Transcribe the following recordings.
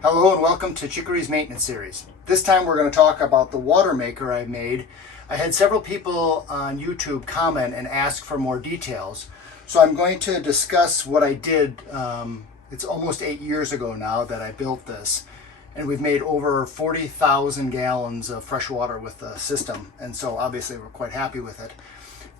Hello and welcome to Chicory's Maintenance Series. This time we're going to talk about the water maker I made. I had several people on YouTube comment and ask for more details. So I'm going to discuss what I did. It's almost 8 years ago now that I built this. And we've made over 40,000 gallons of fresh water with the system. And so obviously we're quite happy with it.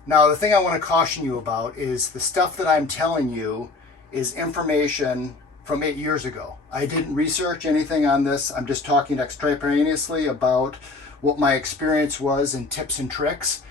Now the thing I want to caution you about is the stuff that I'm telling you is information from 8 years ago. I didn't research anything on this. I'm just talking extemporaneously about what my experience was and tips and tricks.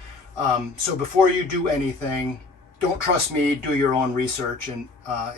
So before you do anything, don't trust me, do your own research. And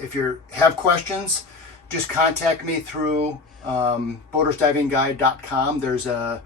if you have questions, just contact me through boatersdivingguide.com. There's a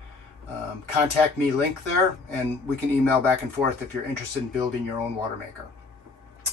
contact me link there, and we can email back and forth if you're interested in building your own water maker.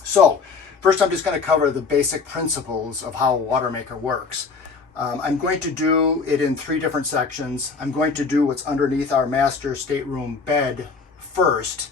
So first, I'm just going to cover the basic principles of how a water maker works. I'm going to do it in 3 different sections. I'm going to do what's underneath our master stateroom bed first.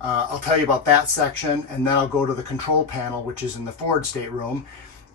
I'll tell you about that section, and then I'll go to the control panel, which is in the forward stateroom,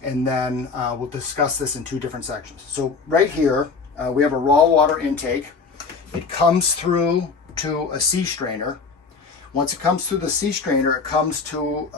and then we'll discuss this in 2 different sections. So right here, we have a raw water intake. It comes through to a sea strainer. Once it comes through the sea strainer, it comes to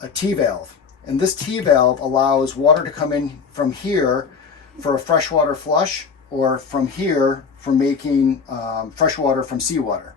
a T-valve. And this T-valve allows water to come in from here for a freshwater flush, or from here for making freshwater from seawater.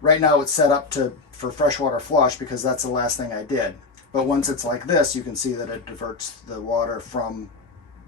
Right now it's set up for freshwater flush because that's the last thing I did. But once it's like this, you can see that it diverts the water from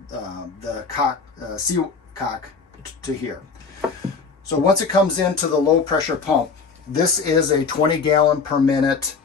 the sea cock to here. So once it comes into the low pressure pump, this is a 20 gallon per minute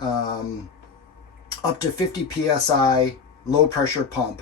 up to 50 psi low pressure pump.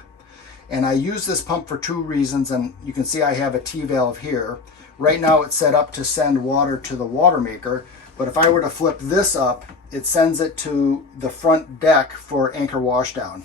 And I use this pump for 2 reasons, and you can see I have a T-valve here. Right now it's set up to send water to the water maker, but if I were to flip this up, it sends it to the front deck for anchor washdown.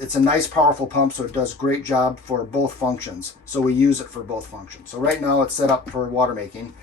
It's a nice powerful pump, so it does a great job for both functions. So we use it for both functions. So right now it's set up for water making.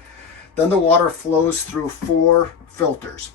Then the water flows through 4 filters.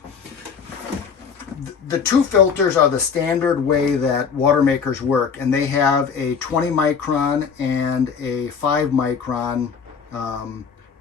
The 2 filters are the standard way that water makers work, and they have a 20 micron and a 5 micron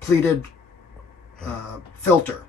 pleated filter.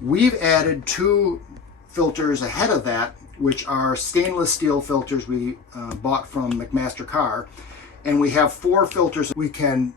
We've added 2 filters ahead of that, which are stainless steel filters we bought from McMaster Carr, and we have 4 filters we can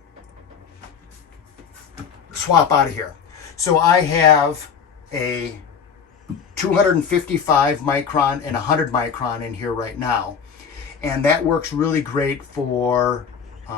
swap out of here. So I have a 255 micron and 100 micron in here right now, and that works really great for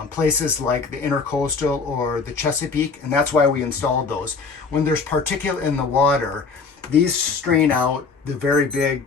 places like the Intercoastal or the Chesapeake, and that's why we installed those. When there's particulate in the water, these strain out the very big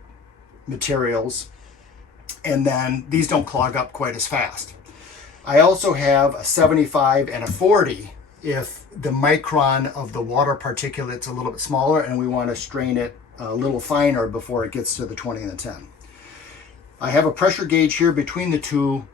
materials, and then these don't clog up quite as fast. I also have a 75 and a 40 if the micron of the water particulate's a little bit smaller and we want to strain it a little finer before it gets to the 20 and the 10. I have a pressure gauge here between the 2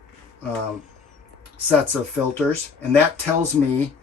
sets of filters, and that tells me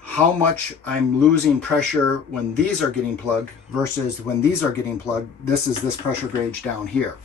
how much I'm losing pressure when these are getting plugged versus when these are getting plugged. This is this pressure gauge down here.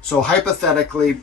So hypothetically,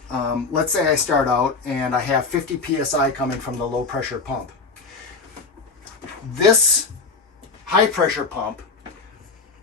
let's say I start out and I have 50 psi coming from the low pressure pump. This high pressure pump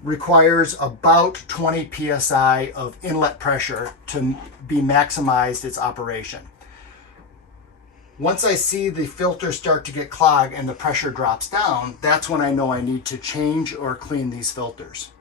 requires about 20 psi of inlet pressure to be maximized its operation. Once I see the filter start to get clogged and the pressure drops down, that's when I know I need to change or clean these filters.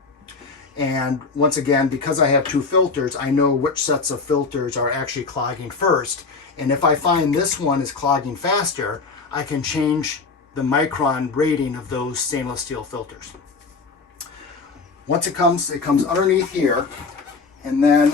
And once again, because I have 2 filters, I know which sets of filters are actually clogging first. And if I find this one is clogging faster, I can change the micron rating of those stainless steel filters. Once it comes underneath here, and then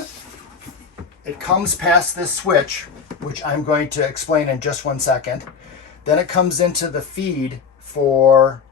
it comes past this switch, which I'm going to explain in just 1 second. Then it comes into the feed for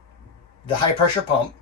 the high pressure pump.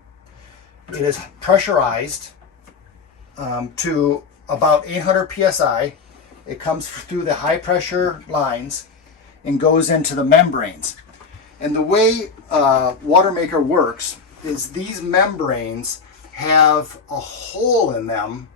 It is pressurized to about 800 psi. It comes through the high pressure lines and goes into the membranes. And the way water maker works is these membranes have a hole in them,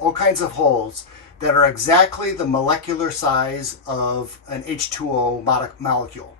all kinds of holes, that are exactly the molecular size of an H2O molecule.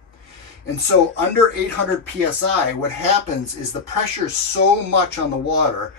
And so under 800 psi, what happens is the pressure is so much on the water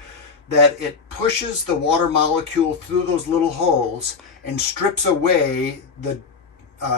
that it pushes the water molecule through those little holes and strips away the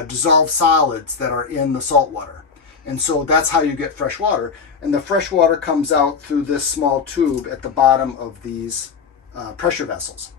dissolved solids that are in the salt water. And so that's how you get fresh water. And the fresh water comes out through this small tube at the bottom of these pressure vessels.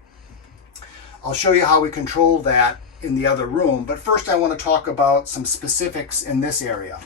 I'll show you how we control that in the other room, but first I want to talk about some specifics in this area.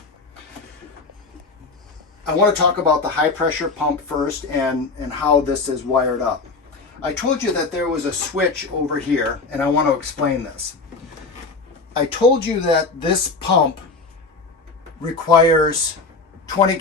I want to talk about the high pressure pump first and how this is wired up. I told you that there was a switch over here, and I want to explain this. I told you that this pump requires 20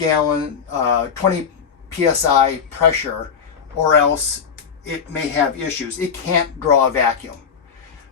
psi pressure, or else it may have issues. It can't draw a vacuum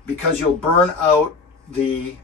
because you'll burn out the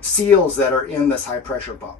seals that are in this high pressure pump.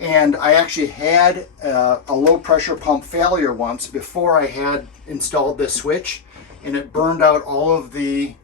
And I actually had a low pressure pump failure once before I had installed this switch, and it burned out all of the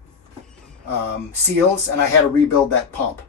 seals, and I had to rebuild that pump.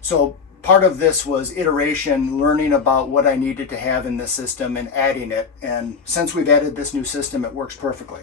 So part of this was iteration, learning about what I needed to have in this system and adding it. And since we've added this new system, it works perfectly.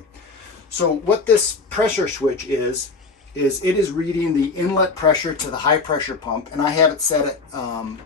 So what this pressure switch is it is reading the inlet pressure to the high pressure pump, and I have it set at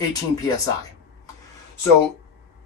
18 psi. So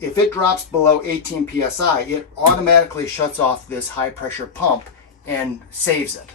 if it drops below 18 psi, it automatically shuts off this high pressure pump and saves it.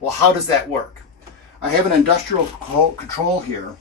Well, how does that work? I have an industrial control here,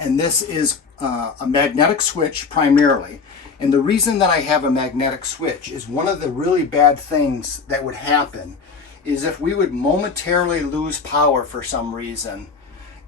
and this is a magnetic switch primarily. And the reason that I have a magnetic switch is one of the really bad things that would happen is if we would momentarily lose power for some reason,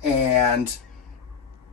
and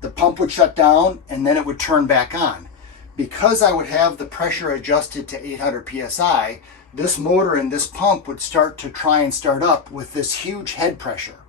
the pump would shut down and then it would turn back on. Because I would have the pressure adjusted to 800 psi, this motor and this pump would start to try and start up with this huge head pressure.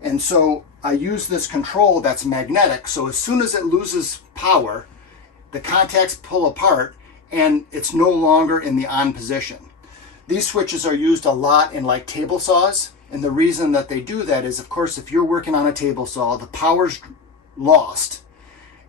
And so I use this control that's magnetic, so as soon as it loses power, the contacts pull apart and it's no longer in the on position. These switches are used a lot in like table saws, and the reason that they do that is, of course, if you're working on a table saw, the power's lost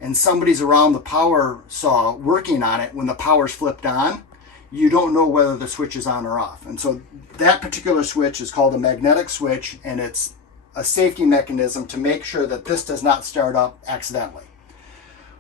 and somebody's around the power saw working on it when the power's flipped on, you don't know whether the switch is on or off. And so that particular switch is called a magnetic switch, and it's a safety mechanism to make sure that this does not start up accidentally.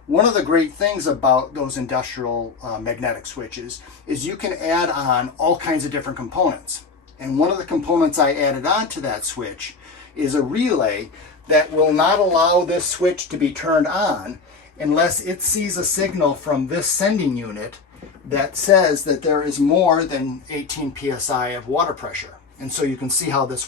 One of the great things about those industrial magnetic switches is you can add on all kinds of different components. And one of the components I added on to that switch is a relay that will not allow this switch to be turned on unless it sees a signal from this sending unit that says that there is more than 18 psi of water pressure. And so you can see how this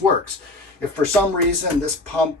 works. If for some reason this pump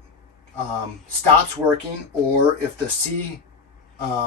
stops working, or if the C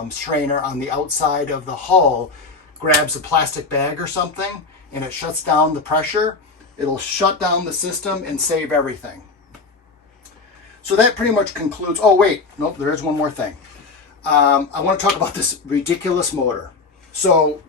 strainer on the outside of the hull grabs a plastic bag or something and it shuts down the pressure, it'll shut down the system and save everything. So that pretty much concludes. Oh wait, nope, there is one more thing. I want to talk about this ridiculous motor. So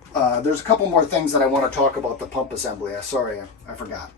there's a couple more things that I want to talk about the pump assembly. Sorry, I forgot.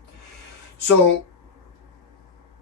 So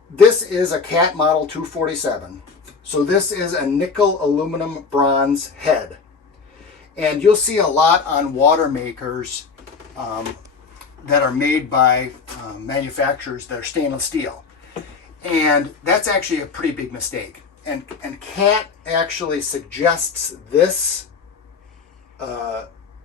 this is a CAT model 247. So this is a nickel aluminum bronze head. And you'll see a lot on water makers that are made by manufacturers that are stainless steel. And that's actually a pretty big mistake. And CAT actually suggests this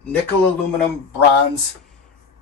nickel aluminum bronze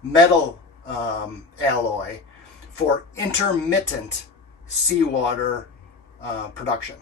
metal alloy for intermittent seawater production.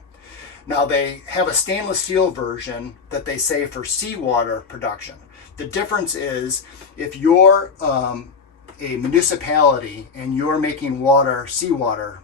Now they have a stainless steel version that they say for seawater production. The difference is if you're a municipality and you're making water, seawater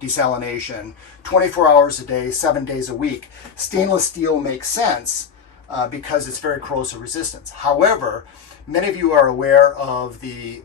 desalination 24 hours a day, 7 days a week, stainless steel makes sense because it's very corrosive resistance. However, many of you are aware of the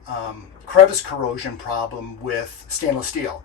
crevice corrosion problem with stainless steel.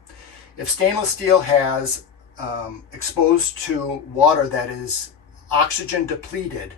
If stainless steel has exposed to water that is oxygen depleted,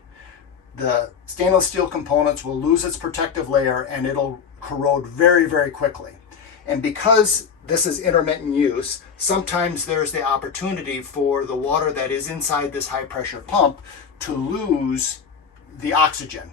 the stainless steel components will lose its protective layer and it'll corrode very, very quickly. And because this is intermittent use, sometimes there's the opportunity for the water that is inside this high pressure pump to lose the oxygen.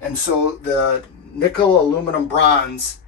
And so the nickel aluminum bronze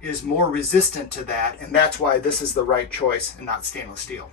is more resistant to that, and that's why this is the right choice and not stainless steel.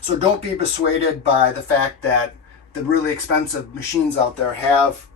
So don't be persuaded by the fact that the really expensive machines out there have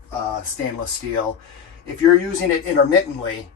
stainless steel. If you're using it intermittently,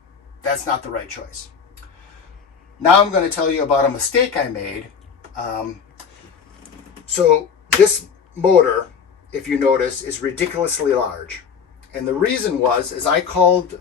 that's not the right choice. Now I'm going to tell you about a mistake I made. So this motor, if you notice, is ridiculously large. And the reason is I called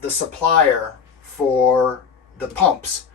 the supplier for the pumps,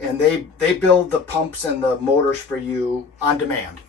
and they build the pumps and the motors for you on demand.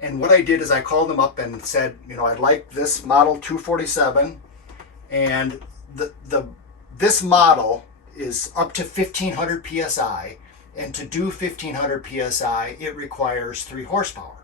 And what I did is I called them up and said, I'd like this model 247, and this model is up to 1500 psi, and to do 1500 psi it requires 3 horsepower.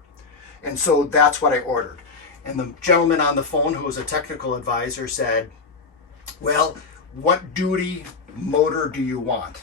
And so that's what I ordered. And the gentleman on the phone, who was a technical advisor, said, well, what duty motor do you want?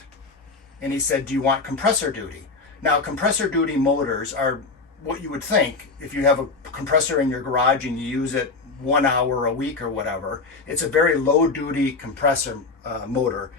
And he said, do you want compressor duty? Now, compressor duty motors are what you would think if you have a compressor in your garage and you use it 1 hour a week or whatever. It's a very low duty compressor motor.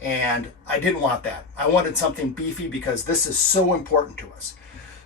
And I didn't want that. I wanted something beefy because this is so important to us.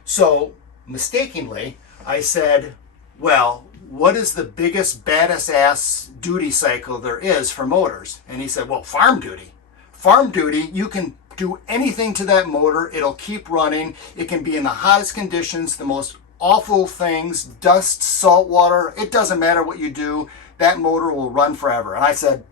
So mistakenly, I said, well, what is the biggest baddest ass duty cycle there is for motors? And he said, well, farm duty. Farm duty, you can do anything to that motor. It'll keep running. It can be in the hottest conditions, the most awful things, dust, salt water. It doesn't matter what you do. That motor will run forever. And I said,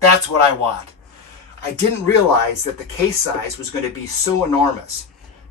that's what I want. I didn't realize that the case size was going to be so enormous.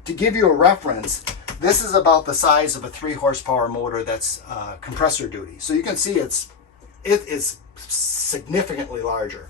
To give you a reference, this is about the size of a 3 horsepower motor that's compressor duty. So you can see it is significantly larger.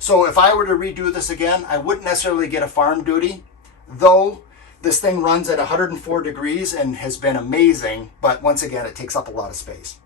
So if I were to redo this again, I wouldn't necessarily get a farm duty, though this thing runs at 104 degrees and has been amazing, but once again, it takes up a lot of space.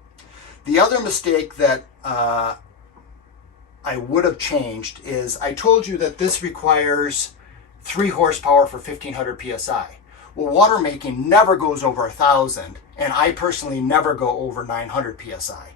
The other mistake that I would have changed is I told you that this requires 3 horsepower for 1500 psi. Well, water making never goes over 1000, and I personally never go over 900 psi.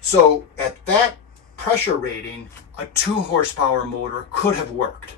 So at that pressure rating, a 2 horsepower motor could have worked.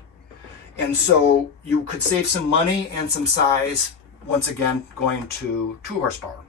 And so you could save some money and some size, once again, going to 2 horsepower.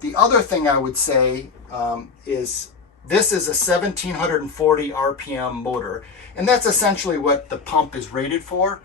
The other thing I would say is this is a 1740 RPM motor, and that's essentially what the pump is rated for.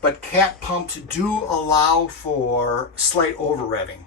But cat pumps do allow for slight over revving.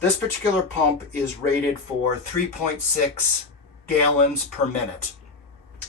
This particular pump is rated for 3.6 gallons per minute.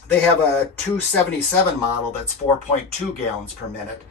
They have a 277 model that's 4.2 gallons per minute.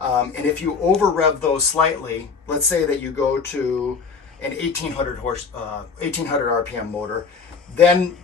And if you over rev those slightly, let's say that you go to an 1800 RPM motor, then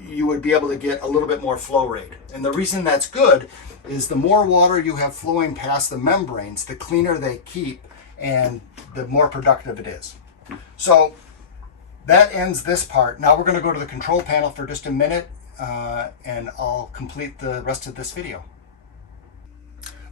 you would be able to get a little bit more flow rate. And the reason that's good is the more water you have flowing past the membranes, the cleaner they keep and the more productive it is. So that ends this part. Now we're going to go to the control panel for just a minute and I'll complete the rest of this video.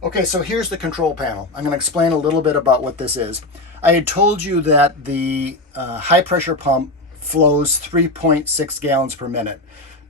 Okay, so here's the control panel. I'm going to explain a little bit about what this is. I had told you that the high pressure pump flows 3.6 gallons per minute.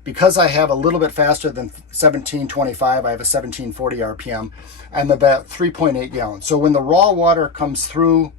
Because I have a little bit faster than 1725, I have a 1740 RPM, I'm about 3.8 gallons. So when the raw water comes through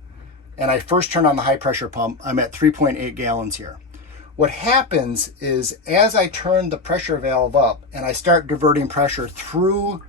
and I first turn on the high pressure pump, I'm at 3.8 gallons here. What happens is as I turn the pressure valve up and I start diverting pressure through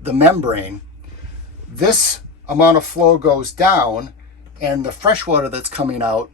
the membrane, this amount of flow goes down and the fresh water that's coming out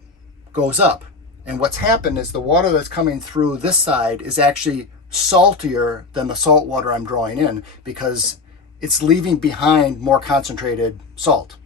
goes up. And what's happened is the water that's coming through this side is actually saltier than the salt water I'm drawing in because it's leaving behind more concentrated salt.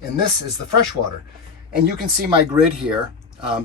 And this is the fresh water. And you can see my grid here.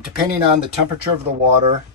Depending on the temperature of the water,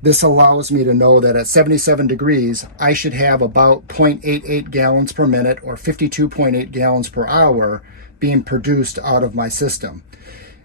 this allows me to know that at 77 degrees, I should have about 0.88 gallons per minute or 52.8 gallons per hour being produced out of my system.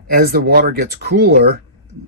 As the water gets cooler,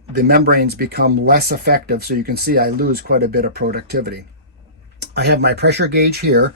the membranes become less effective, so you can see I lose quite a bit of productivity. I have my pressure gauge here,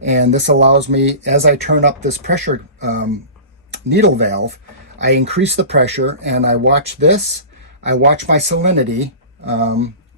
And this allows me, as I turn up this pressure needle valve, I increase the pressure and I watch this. I watch my salinity,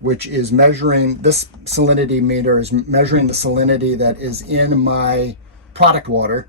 which is measuring, this salinity meter is measuring the salinity that is in my product water.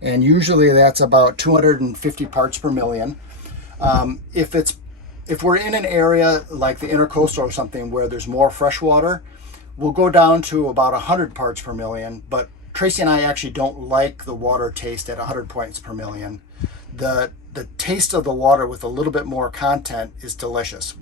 And usually that's about 250 parts per million. If we're in an area like the intercoastal or something where there's more fresh water, we'll go down to about 100 parts per million. But Tracy and I actually don't like the water taste at 100 parts per million. The taste of the water with a little bit more content is delicious.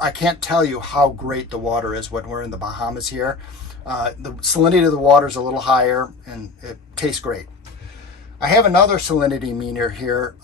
I can't tell you how great the water is when we're in the Bahamas here. The salinity of the water is a little higher and it tastes great. I have another salinity meter here,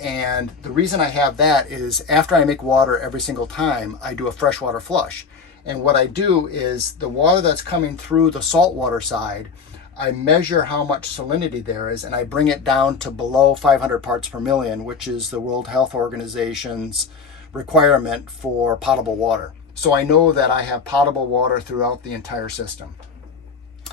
and the reason I have that is after I make water every single time, I do a freshwater flush. And what I do is the water that's coming through the saltwater side, I measure how much salinity there is and I bring it down to below 500 parts per million, which is the World Health Organization's requirement for potable water. So I know that I have potable water throughout the entire system.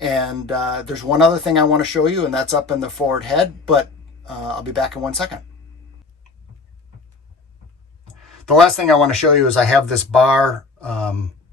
And there's one other thing I want to show you, and that's up in the forward head, but I'll be back in 1 second. The last thing I want to show you is I have this bar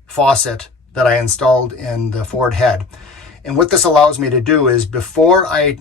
faucet that I installed in the forward head. And what this allows me to do is before I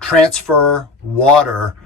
transfer water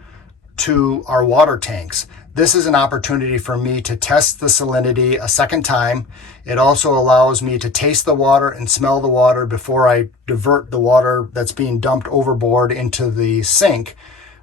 to our water tanks, this is an opportunity for me to test the salinity a second time. It also allows me to taste the water and smell the water before I divert the water that's being dumped overboard into the sink,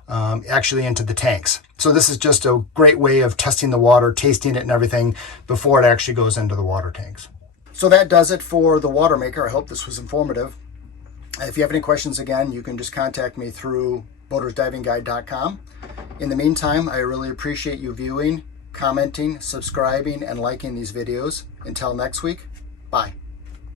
actually into the tanks. So this is just a great way of testing the water, tasting it and everything before it actually goes into the water tanks. So that does it for the water maker. I hope this was informative. If you have any questions, again, you can just contact me through boatersdivingguide.com. In the meantime, I really appreciate you viewing, commenting, subscribing, and liking these videos. Until next week, bye.